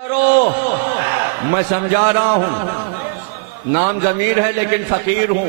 मैं समझा रहा हूं, नाम जमीर है लेकिन फकीर हूं।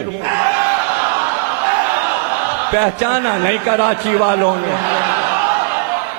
पहचाना नहीं कराची वालों ने।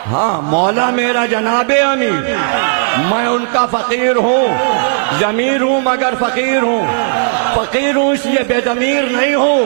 हाँ, मौला मेरा जनाबे अमीर, मैं उनका फकीर हूं। जमीर हूं मगर फकीर हूं। फकीर हूं इसलिए बेजमीर नहीं हूं।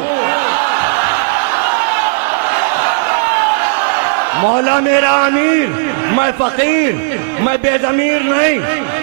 मौला मेरा अमीर, मैं फकीर, मैं बेजमीर नहीं।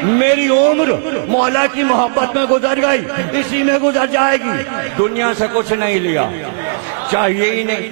मेरी उम्र मौला की मोहब्बत में गुजर गई, इसी में गुजर जाएगी। दुनिया से कुछ नहीं लिया, चाहिए ही नहीं।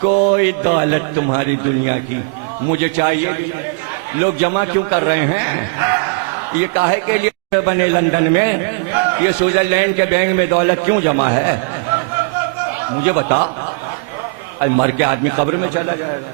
कोई दौलत तुम्हारी दुनिया की मुझे चाहिए। लोग जमा क्यों कर रहे हैं? ये काहे के लिए बने लंदन में? ये स्विट्जरलैंड के बैंक में दौलत क्यों जमा है? मुझे बता। मर के आदमी कब्र में चला जाएगा,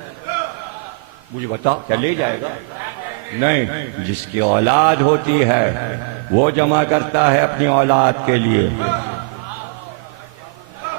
मुझे बता, क्या ले जाएगा? नहीं, जिसकी औलाद होती है वो जमा करता है अपनी औलाद के लिए।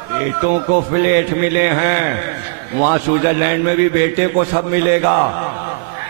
बेटों को फ्लैट मिले हैं, वहां स्विट्जरलैंड में भी बेटे को सब मिलेगा।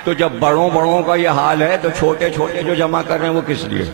तो जब बड़ों बड़ों का ये हाल है तो छोटे छोटे जो जमा कर रहे हैं वो किस लिए?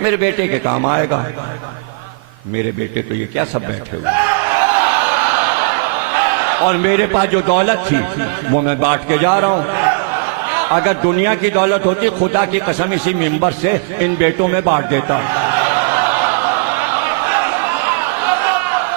मेरे बेटे के काम आएगा। मेरे बेटे तो ये क्या सब बैठे हुए, और मेरे पास जो दौलत थी वो मैं बांट के जा रहा हूं। अगर दुनिया की दौलत होती, खुदा की कसम इसी मिंबर से इन बेटों में बांट देता।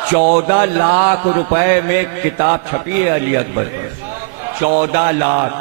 14 लाख रुपए में किताब छपी है अली अकबर पर। 14 लाख।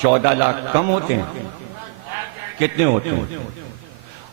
14 लाख कम होते हैं? कितने होते हैं?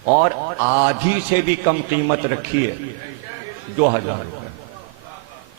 और आधी से भी कम कीमत रखी है, 2000 रुपए।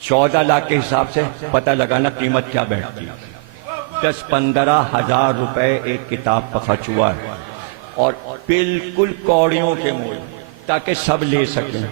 14 लाख के हिसाब से पता लगाना कीमत क्या बैठती है। 10-15 हजार रुपए एक किताब पर खर्च हुआ है, और बिल्कुल कौड़ियों के मोल, ताकि सब ले सकें।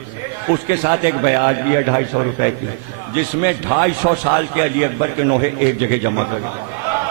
उसके साथ एक ब्याज भी है 250 रुपए की, जिसमें 250 साल के अली अकबर के नोहे एक जगह जमा कर।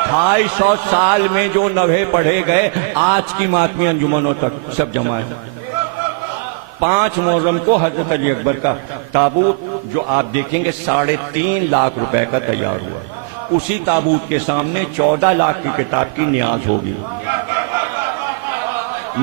250 साल में जो नोहे पढ़े गए आज की मातमी अंजुमनों तक सब जमा है। 5 मुहर्रम को हजरत अली अकबर का ताबूत जो आप देखेंगे 3.5 लाख रुपए का तैयार हुआ। उसी ताबूत के सामने 14 लाख की किताब की न्याज होगी।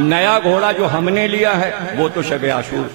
नया घोड़ा जो हमने लिया है वो तो शब आशूर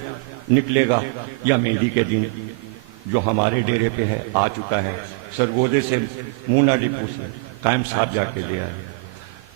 निकलेगा या मेहंदी के दिन, जो हमारे डेरे पे है, आ चुका है। सरगोदे से मूना डिपू से कायम साहब जाके लिया है।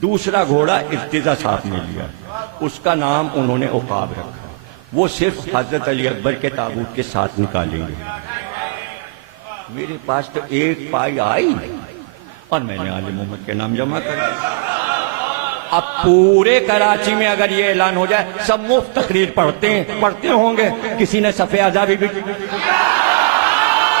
दूसरा घोड़ा इर्तिजा साहब ने लिया, उसका नाम उन्होंने उकाब रखा। वो सिर्फ हजरत अली अकबर के ताबूत के साथ निकालेंगे। मेरे पास तो एक पाई आई और मैंने आले मोहम्मद के नाम जमा कर दिया। अब पूरे कराची में अगर ये ऐलान हो जाए, सब मुफ्त तकरीर पढ़ते होंगे। किसी ने सफ़े आज़ादी भी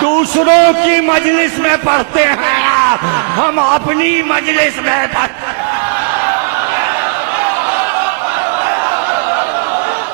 दूसरों की मजलिस में पढ़ते हैं, हम अपनी मजलिस में पढ़ते।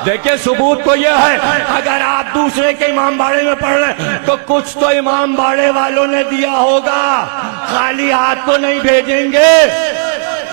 देखिए, सबूत तो यह है, अगर आप दूसरे के इमाम बाड़े में पढ़ रहे हैं तो कुछ तो इमाम बाड़े वालों ने दिया होगा, खाली हाथ तो नहीं भेजेंगे।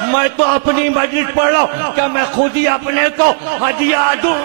मैं तो अपनी मस्जिद पढ़ रहा हूं, क्या मैं खुद ही अपने को हदिया दूं?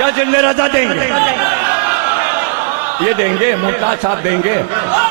या जिन्ने रजा देंगे? ये देंगे, मुमताज साहब देंगे,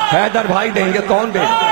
हैदर भाई देंगे, कौन देंगे?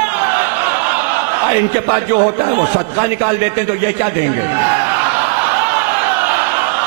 इनके पास जो होता है वो सदका निकाल देते हैं, तो ये क्या देंगे?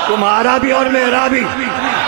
तुम्हारा भी और मेरा भी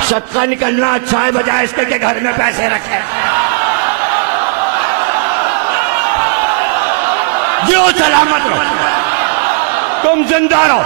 सदका निकलना अच्छा है, बजाय इसके के घर में पैसे रखे। जो सलामत रहो, तुम जिंदा रहो।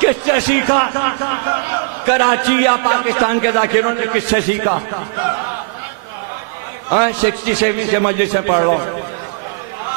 किससे सीखा? कराची या पाकिस्तान के जाकिरों ने किससे सीखा? 67 से मजलिस से पढ़ लो।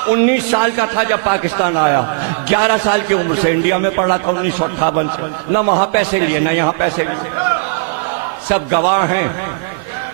19 साल का था जब पाकिस्तान आया, 11 साल की उम्र से इंडिया में पढ़ा था 1958 से। न वहां पैसे लिए न यहां पैसे लिए। सब गवाह हैं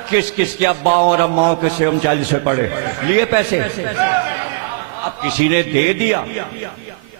किस किस के अब्बाओं और अम्माओं के से हम 40 से पढ़े, लिए पैसे। अब किसी ने दे दिया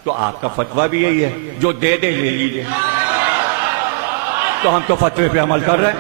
तो आपका फतवा भी यही है, जो दे दे ले लीजिए। तो हम तो फतवे पे अमल कर रहे हैं,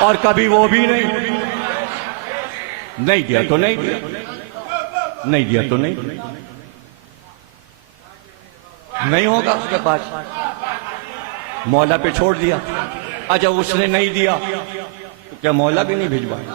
और कभी वो भी नहीं दिया तो नहीं दिया, नहीं दिया तो नहीं होगा उसके पास। मौला पे छोड़ दिया। अच्छा उसने नहीं दिया तो क्या मौला भी नहीं भिजवाया?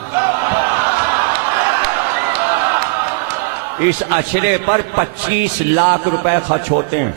इस अशरे पर 25 लाख रुपए खर्च होते हैं,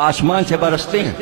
आसमान से बरसते हैं,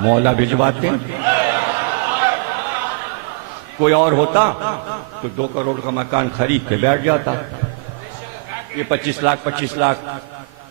मौला भिजवाते हैं। कोई और होता तो 2 करोड़ का मकान खरीद के बैठ जाता। ये 25 लाख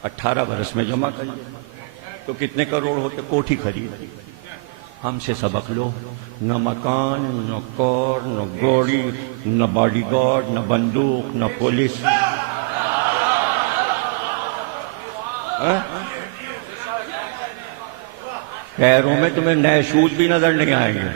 18 बरस में जमा कर तो कितने करोड़ होते? कोठी खरीद। हमसे सबक लो, न मकान, न कार, न गाड़ी, न बॉडीगार्ड, न बंदूक, न पुलिस। पैरों में तुम्हें नए शूज भी नजर नहीं आएंगे।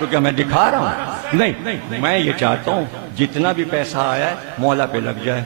तो क्या मैं दिखा रहा हूं? नहीं, मैं ये चाहता हूं जितना भी पैसा आया है मौला पे लग जाए।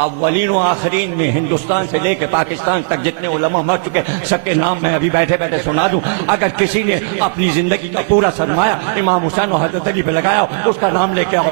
अव्वलीन और आखिरीन में हिंदुस्तान से लेकर पाकिस्तान तक जितने उलमा मर चुके सबके नाम मैं अभी बैठे बैठे सुना दूं। अगर किसी ने अपनी जिंदगी का पूरा सरमाया इमाम हुसैन और हजरत अली पे लगाया तो उसका नाम लेके आओ।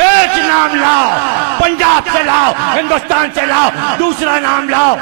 एक नाम लाओ, पंजाब से लाओ, हिंदुस्तान से लाओ, दूसरा नाम लाओ।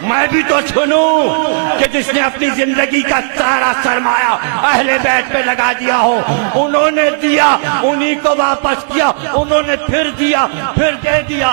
मैं भी तो सुनूं कि जिसने अपनी जिंदगी का सारा सरमाया अहले बैत पे लगा दिया हो, उन्होंने दिया, उन्हीं को वापस किया, उन्होंने फिर दिया, फिर दे दिया।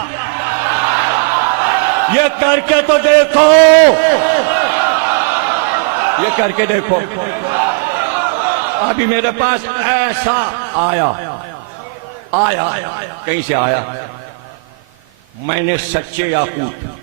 ये करके तो देखो, ये करके देखो। अभी मेरे पास ऐसा आया कहीं से आया, मैंने सच्चे याकूत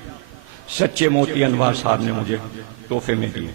सच्चे मोती अनवार साहब ने मुझे तोहफे में दिए।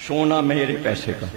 सोना मेरे पैसे का।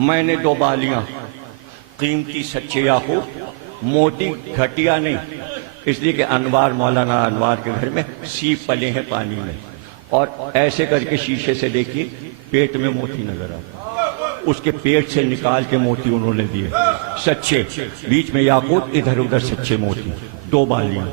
मैंने 2 बालियां कीमती सच्चे याकूत, मोती घटिया नहीं, इसलिए कि अनवार मौलाना अनवार के घर में सीप पले हैं पानी में, और ऐसे करके शीशे से देखिए पेट में मोती नजर आता, उसके पेट से निकाल के मोती उन्होंने दिए सच्चे, बीच में याकूत, इधर उधर सच्चे मोती। 2 बालियां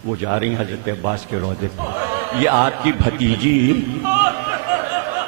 वो जा रही हैं हजरत अब्बास के रोजे पर। ये आपकी भतीजी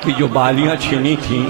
की जो बालियां छीनी थी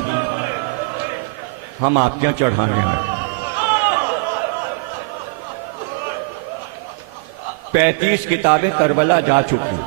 हम आपके यहाँ चढ़ाने हैं। 35 किताबें करबला जा चुकी।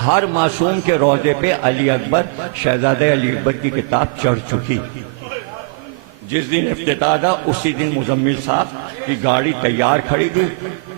हर मासूम के रोजे पे अली अकबर, शहजादे अली अकबर की किताब चढ़ चुकी। जिस दिन इफ्तिताह था उसी दिन मुजम्मिल साहब की गाड़ी तैयार खड़ी थी,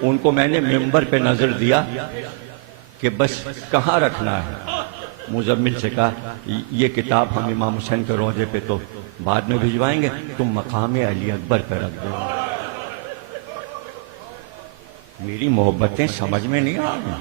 उनको मैंने मिंबर पे नजर दिया कि बस कहाँ रखना है। मुजम्मिल से कहा ये किताब हम इमाम हुसैन के रोजे पे तो बाद में भिजवाएंगे, तुम मकाम अली अकबर पे रख दो। मेरी मोहब्बतें समझ में नहीं आ रही।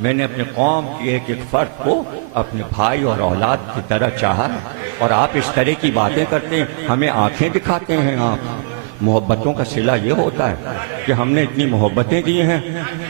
मैंने अपने कौम की एक एक फर्द को अपने भाई और औलाद की तरह चाहा, और आप इस तरह की बातें करते हैं, हमें आंखें दिखाते हैं। आप मोहब्बतों का सिला ये होता है कि हमने इतनी मोहब्बतें दी हैं,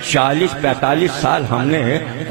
40-45 साल हमने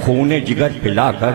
खूने जिगर पिलाकर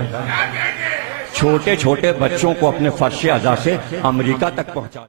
छोटे छोटे बच्चों को अपने फर्श अज़ा से अमेरिका तक पहुंचा।